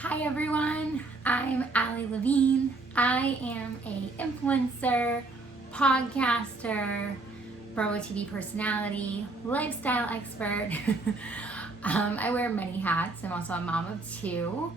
Hi everyone, I'm Allie Levine. I am a influencer, podcaster, Bravo TV personality, lifestyle expert. I wear many hats. I'm also a mom of two.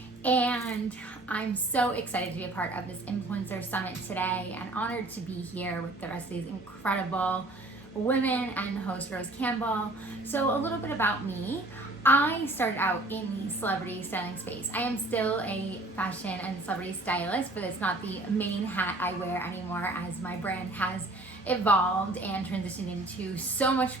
And I'm so excited to be a part of this Influencer Summit today and honored to be here with the rest of these incredible women and the host Rose Campbell. So a little bit about me. I started out in the celebrity styling space. I am still a fashion and celebrity stylist, but it's not the main hat I wear anymore as my brand has evolved and transitioned into so much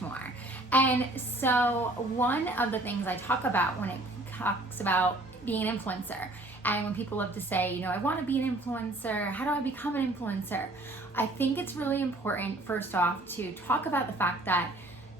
more. And so one of the things I talk about when it talks about being an influencer, and when people love to say, I want to be an influencer, how do I become an influencer? I think it's really important, first off, to talk about the fact that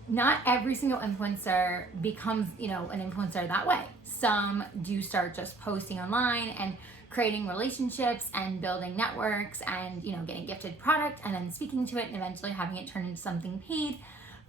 not every single influencer becomes, an influencer that way. Some do start just posting online and creating relationships and building networks and, getting gifted product and then speaking to it and eventually having it turn into something paid.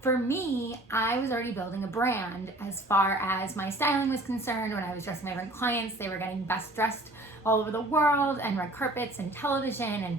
For me, I was already building a brand as far as my styling was concerned. When I was dressing my different clients, they were getting best dressed all over the world and red carpets and television and,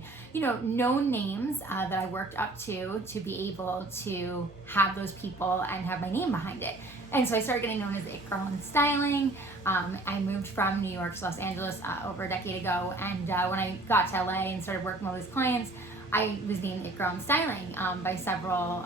known names that I worked up to be able to have those people and have my name behind it. And so I started getting known as the It Girl in styling. I moved from New York to Los Angeles over a decade ago. And when I got to LA and started working with these clients, I was named It Girl in styling by several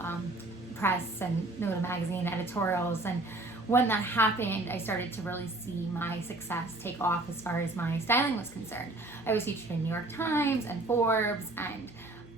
press and Noda magazine editorials. And when that happened, I started to really see my success take off as far as my styling was concerned. I was featured in New York Times and Forbes and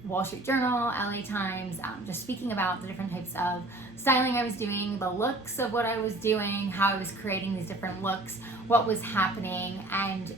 Wall Street Journal, LA Times, just speaking about the different types of styling I was doing, the looks of what I was doing, how I was creating these different looks, what was happening, and,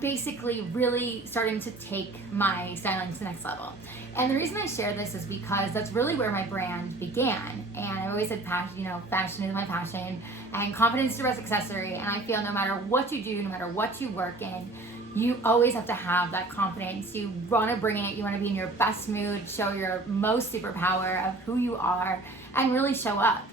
basically really starting to take my styling to the next level. And the reason I share this is because that's really where my brand began. And I always said passion, fashion is my passion, and confidence is the best accessory. And I feel no matter what you do, no matter what you work in, you always have to have that confidence. You want to bring it, you want to be in your best mood, show your most superpower of who you are, and really show up,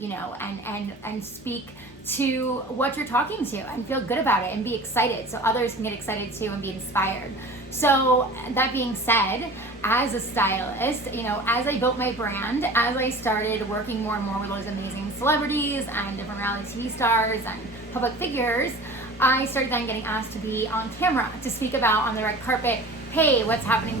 and speak to what you're talking to and feel good about it and be excited so others can get excited too and be inspired. So that being said, as a stylist, as I built my brand, as I started working more and more with those amazing celebrities and different reality TV stars and public figures, I started then getting asked to be on camera to speak about on the red carpet, hey, what's happening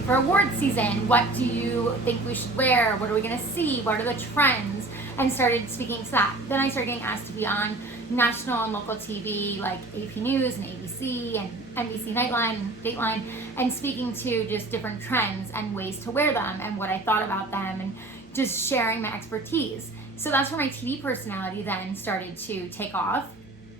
for award season? What do you think we should wear? What are we gonna see? What are the trends? And started speaking to that. Then I started getting asked to be on national and local TV like AP News and ABC and NBC Nightline and Dateline, and speaking to just different trends and ways to wear them and what I thought about them and just sharing my expertise. So that's where my TV personality then started to take off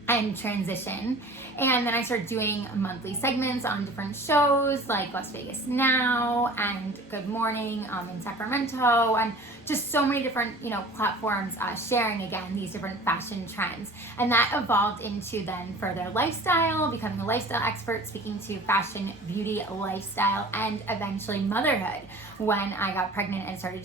and transition. And then I started doing monthly segments on different shows like Las Vegas Now and Good Morning in Sacramento, and just so many different platforms sharing again these different fashion trends. And that evolved into then further lifestyle, becoming a lifestyle expert, speaking to fashion, beauty, lifestyle, and eventually motherhood when I got pregnant and started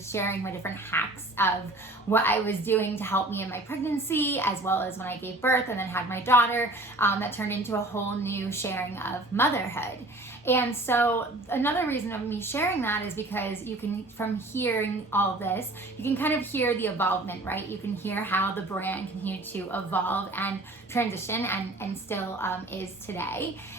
sharing my different hacks of what I was doing to help me in my pregnancy, as well as when I gave birth and then had my daughter. That turned into a whole new sharing of motherhood. And so another reason of me sharing that is because you can, from hearing all of this, you can kind of hear the evolvement, right? You can hear how the brand continued to evolve and transition and still is today.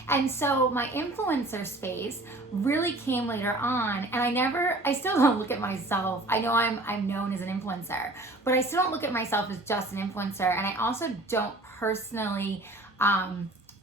And so my influencer space really came later on, and I still don't look at myself. I know I'm known as an influencer, but I still don't look at myself as just an influencer. And I also don't personally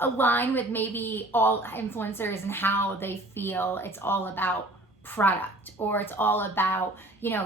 align with maybe all influencers and how they feel it's all about product or it's all about,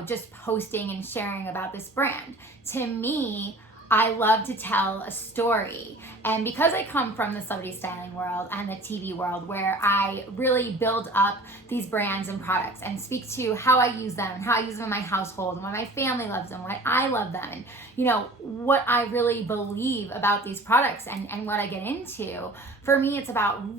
just posting and sharing about this brand. To me, I love to tell a story. And because I come from the celebrity styling world and the TV world where I really build up these brands and products and speak to how I use them and how I use them in my household and why my family loves them, why I love them, and what I really believe about these products and what I get into, for me it's about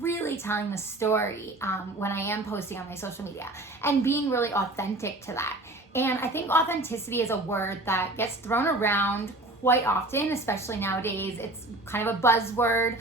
really telling the story when I am posting on my social media and being really authentic to that. And I think authenticity is a word that gets thrown around quite often, especially nowadays. It's kind of a buzzword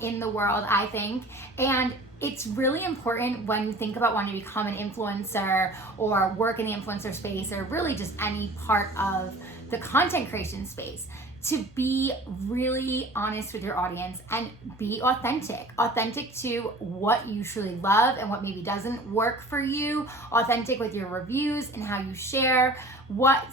in the world, I think. And it's really important when you think about wanting to become an influencer or work in the influencer space, or really just any part of the content creation space, to be really honest with your audience and be authentic to what you truly love and what maybe doesn't work for you, authentic with your reviews and how you share what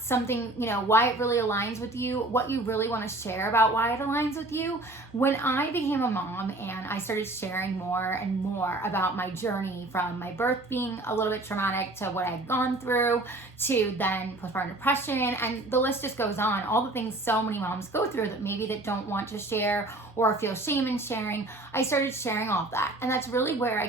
something, why it really aligns with you, what you really want to share about why it aligns with you. When I became a mom and I started sharing more and more about my journey from my birth being a little bit traumatic to what I'd gone through to then postpartum depression, and the list just goes on, all the things so many moms go through that maybe that don't want to share or feel shame in sharing, I started sharing all of that. And that's really where I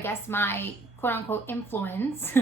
guess my quote unquote influence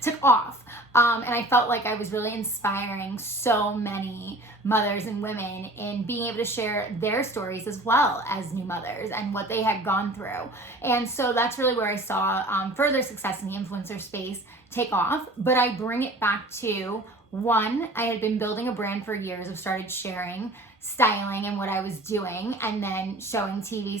took off. And I felt like I was really inspiring so many mothers and women in being able to share their stories as well as new mothers and what they had gone through. And so that's really where I saw further success in the influencer space take off. But I bring it back to, one, I had been building a brand for years. I've started sharing styling and what I was doing, and then showing TV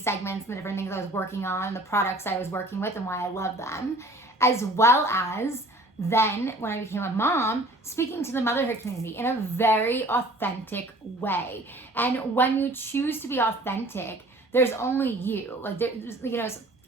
segments and the different things I was working on, the products I was working with and why I love them, as well as then when I became a mom, speaking to the motherhood community in a very authentic way. And when you choose to be authentic, there's only you. Like,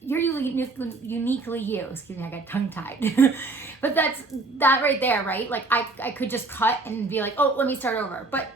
you're uniquely you. Excuse me, I got tongue-tied. But that's that right there, right? Like, I could just cut and be like, oh, let me start over. But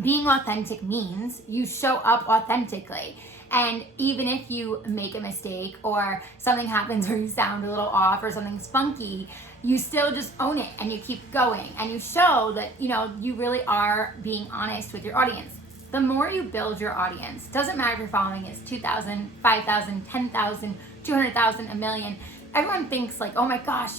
being authentic means you show up authentically. And even if you make a mistake or something happens where you sound a little off or something's funky, you still just own it and you keep going and you show that, you really are being honest with your audience. The more you build your audience, doesn't matter if your following is 2,000, 5,000, 10,000, 200,000, a million. Everyone thinks like, oh my gosh,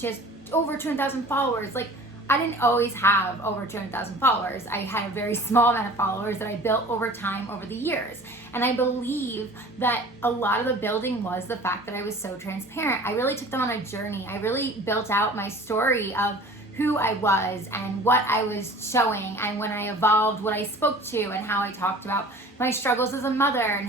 she has over 200,000 followers. Like, I didn't always have over 200,000 followers. I had a very small amount of followers that I built over time, over the years. And I believe that a lot of the building was the fact that I was so transparent. I really took them on a journey. I really built out my story of who I was and what I was showing, and when I evolved, what I spoke to and how I talked about my struggles as a mother and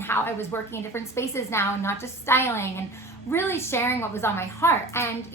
how I was working in different spaces now and not just styling, and really sharing what was on my heart. And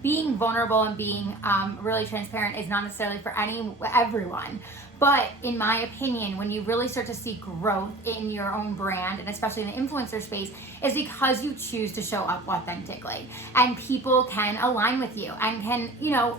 being vulnerable and being really transparent is not necessarily for everyone. But in my opinion, when you really start to see growth in your own brand, and especially in the influencer space, is because you choose to show up authentically. And people can align with you and can,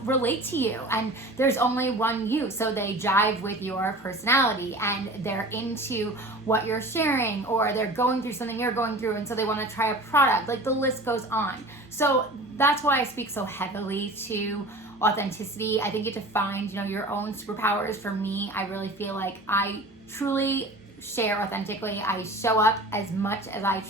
relate to you. And there's only one you, so they jive with your personality and they're into what you're sharing, or they're going through something you're going through, and so they want to try a product. Like, the list goes on. So that's why I speak so heavily to authenticity. I think you have to find, your own superpowers. For me, I really feel like I truly share authentically. I show up as much as I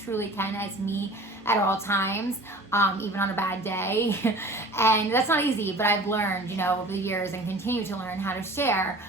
truly can as me at all times, even on a bad day. And that's not easy, but I've learned, over the years, and continue to learn how to share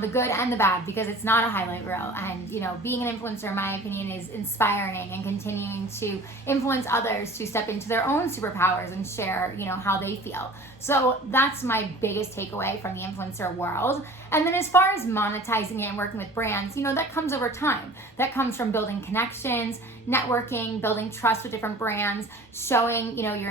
the good and the bad, because it's not a highlight reel. And being an influencer, in my opinion, is inspiring and continuing to influence others to step into their own superpowers and share how they feel. So that's my biggest takeaway from the influencer world. And then as far as monetizing it and working with brands, that comes over time. That comes from building connections, networking, building trust with different brands, showing your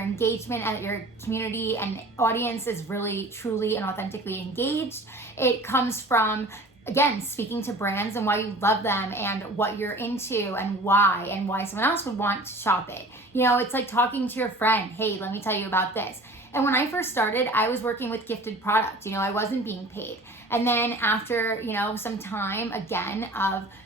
engagement and your community and audience is really truly and authentically engaged. It comes from, again, speaking to brands and why you love them and what you're into and why someone else would want to shop it. It's like talking to your friend. Hey, let me tell you about this. And when I first started, I was working with gifted product. I wasn't being paid. And then after, some time, again, of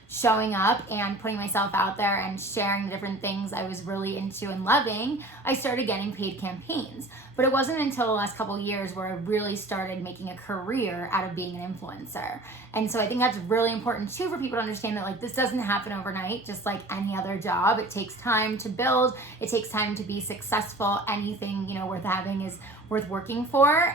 showing up and putting myself out there and sharing the different things I was really into and loving, I started getting paid campaigns. But it wasn't until the last couple of years where I really started making a career out of being an influencer. And so I think that's really important too, for people to understand that, like, this doesn't happen overnight, just like any other job. It takes time to build. It takes time to be successful. Anything, worth having is worth working for.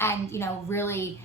And, really,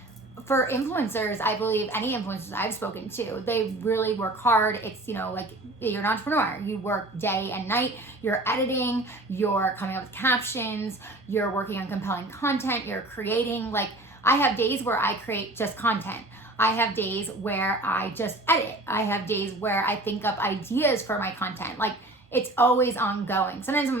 for influencers, I believe any influencers I've spoken to, they really work hard. It's, like, you're an entrepreneur. You work day and night. You're editing, you're coming up with captions, you're working on compelling content, you're creating. Like, I have days where I create just content. I have days where I just edit. I have days where I think up ideas for my content. Like, it's always ongoing. Sometimes I'm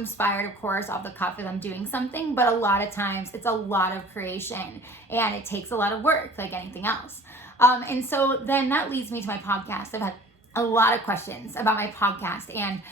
inspired, of course, off the cuff as I'm doing something, but a lot of times it's a lot of creation and it takes a lot of work, like anything else. And so then that leads me to my podcast. I've had a lot of questions about my podcast and,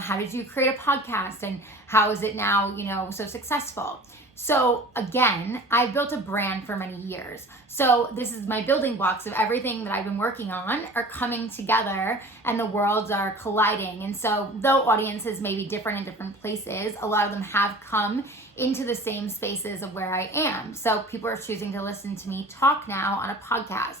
how did you create a podcast and how is it now, so successful? So again, I built a brand for many years. So this is my building blocks of everything that I've been working on are coming together and the worlds are colliding. And so though audiences may be different in different places, a lot of them have come into the same spaces of where I am. So people are choosing to listen to me talk now on a podcast.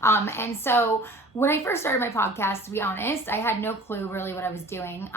And so when I first started my podcast, to be honest, I had no clue really what I was doing.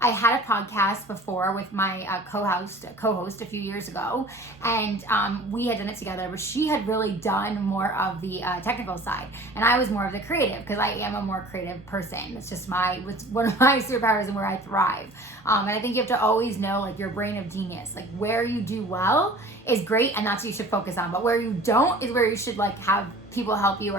I had a podcast before with my co-host a few years ago, and we had done it together, but she had really done more of the technical side, and I was more of the creative because I am a more creative person. It's just it's one of my superpowers and where I thrive. And I think you have to always know, like, your brain of genius, like where you do well is great, and that's what you should focus on. But where you don't is where you should like have people help you or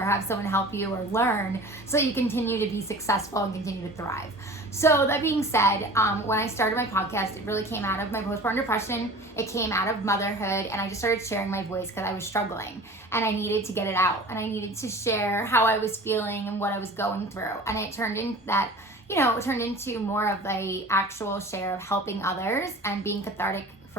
have someone help you or learn so you continue to be successful and continue to thrive. So that being said, when I started my podcast, it really came out of my postpartum depression. It came out of motherhood, and I just started sharing my voice because I was struggling and I needed to get it out and I needed to share how I was feeling and what I was going through. And it turned into that, it turned into more of a actual share of helping others and being cathartic for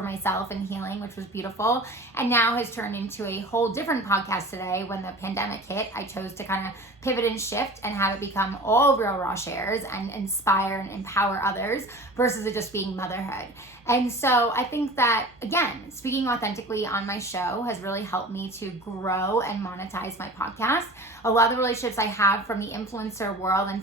myself and healing, which was beautiful, and now has turned into a whole different podcast today. When the pandemic hit, I chose to kind of pivot and shift and have it become all real raw shares and inspire and empower others versus it just being motherhood. And so I think that, again, speaking authentically on my show has really helped me to grow and monetize my podcast. A lot of the relationships I have from the influencer world and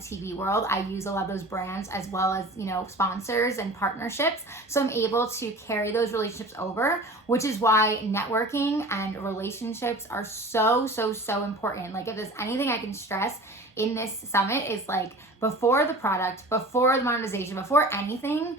TV world, I use a lot of those brands as well as, sponsors and partnerships. So I'm able to carry those relationships over, which is why networking and relationships are so, so, so important. Like, if there's anything I can stress in this summit is like, before the product, before the monetization, before anything,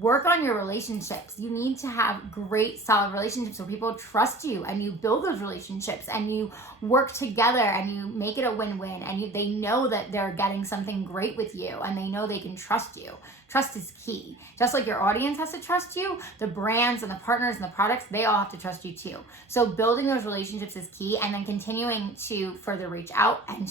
work on your relationships. You need to have great, solid relationships where people trust you and you build those relationships and you work together and you make it a win-win and they know that they're getting something great with you and they know they can trust you. Trust is key. Just like your audience has to trust you, the brands and the partners and the products, they all have to trust you too. So building those relationships is key, and then continuing to further reach out and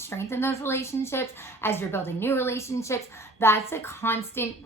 strengthen those relationships as you're building new relationships. That's a constant,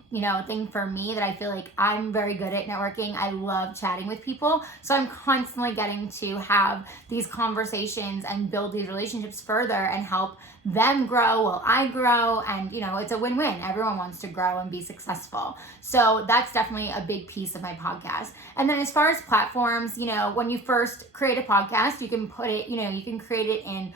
thing for me that I feel like I'm very good at networking. I love chatting with people. So I'm constantly getting to have these conversations and build these relationships further and help them grow while I grow. And, it's a win-win. Everyone wants to grow and be successful. So that's definitely a big piece of my podcast. And then as far as platforms, when you first create a podcast, you can put it, you can create it in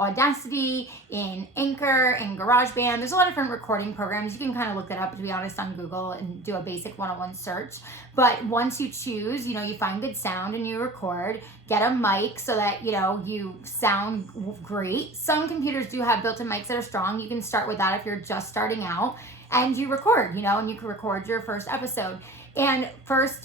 Audacity, in Anchor, in GarageBand. There's a lot of different recording programs. You can kind of look that up, to be honest, on Google and do a basic 101 search. But once you choose, you find good sound and you record, get a mic so that, you sound great. Some computers do have built-in mics that are strong. You can start with that if you're just starting out, and you record, and you can record your first episode. And first,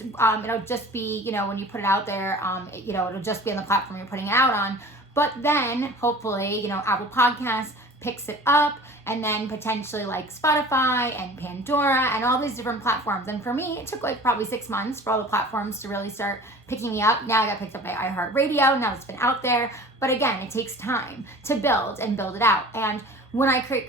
it'll just be, when you put it out there, it'll just be on the platform you're putting it out on. But then hopefully, Apple Podcasts picks it up, and then potentially like Spotify and Pandora and all these different platforms. And for me, it took like probably 6 months for all the platforms to really start picking me up. Now I got picked up by iHeartRadio. Now it's been out there. But again, it takes time to build it out. And when I create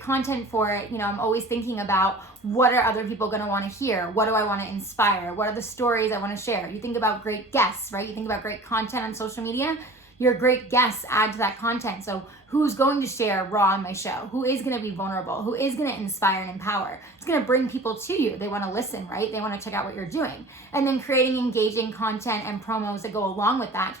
content for it, I'm always thinking about, what are other people going to want to hear? What do I want to inspire? What are the stories I want to share? You think about great guests, right? You think about great content on social media. Your great guests add to that content. So who's going to share raw on my show? Who is going to be vulnerable? Who is going to inspire and empower? It's going to bring people to you. They want to listen, right? They want to check out what you're doing. And then creating engaging content and promos that go along with that to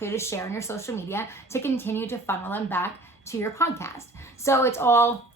be able to share on your social media to continue to funnel them back to your podcast. So it's all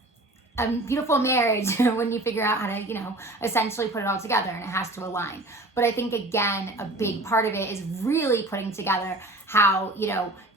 a beautiful marriage when you figure out how to, essentially put it all together, and it has to align. But I think, again, a big part of it is really putting together how,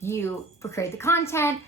you create the content,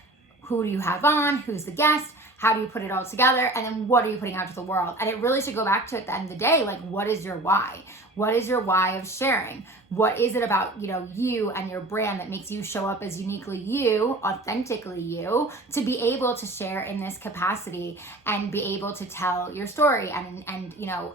who do you have on, who's the guest, how do you put it all together, and then what are you putting out to the world? And it really should go back to, at the end of the day, like, what is your why? What is your why of sharing? What is it about, you and your brand that makes you show up as uniquely you, authentically you, to be able to share in this capacity and be able to tell your story and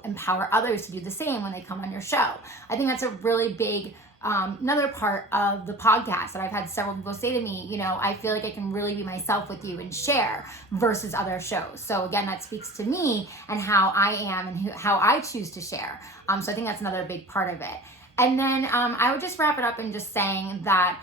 empower others to do the same when they come on your show? I think that's a really big another part of the podcast that I've had several people say to me, I feel like I can really be myself with you and share versus other shows. So again, that speaks to me and how I am and how I choose to share. So I think that's another big part of it. And then I would just wrap it up in just saying that,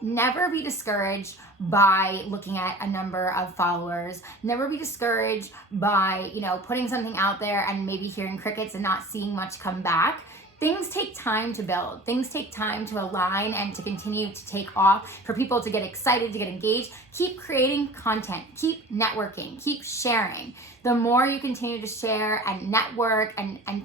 never be discouraged by looking at a number of followers. Never be discouraged by, putting something out there and maybe hearing crickets and not seeing much come back. Things take time to build. Things take time to align and to continue to take off, for people to get excited, to get engaged. Keep creating content. Keep networking. Keep sharing. The more you continue to share and network and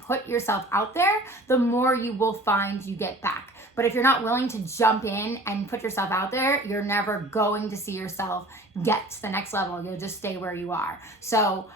put yourself out there, the more you will find you get back. But if you're not willing to jump in and put yourself out there, you're never going to see yourself get to the next level. You'll just stay where you are. So,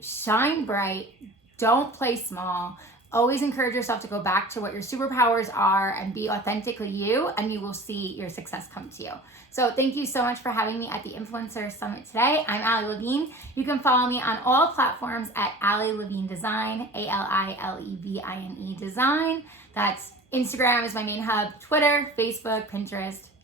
shine bright. Don't play small. Always encourage yourself to go back to what your superpowers are and be authentically you, and you will see your success come to you. So thank you so much for having me at the Influencer Summit today. I'm Allie Levine. You can follow me on all platforms at Allie Levine Design, ALILEVINE Design. That's Instagram is my main hub, Twitter, Facebook, Pinterest,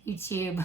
YouTube,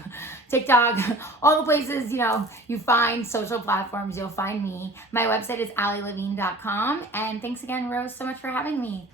TikTok, all the places, you find social platforms, you'll find me. My website is AllieLevine.com. And thanks again, Rose, so much for having me.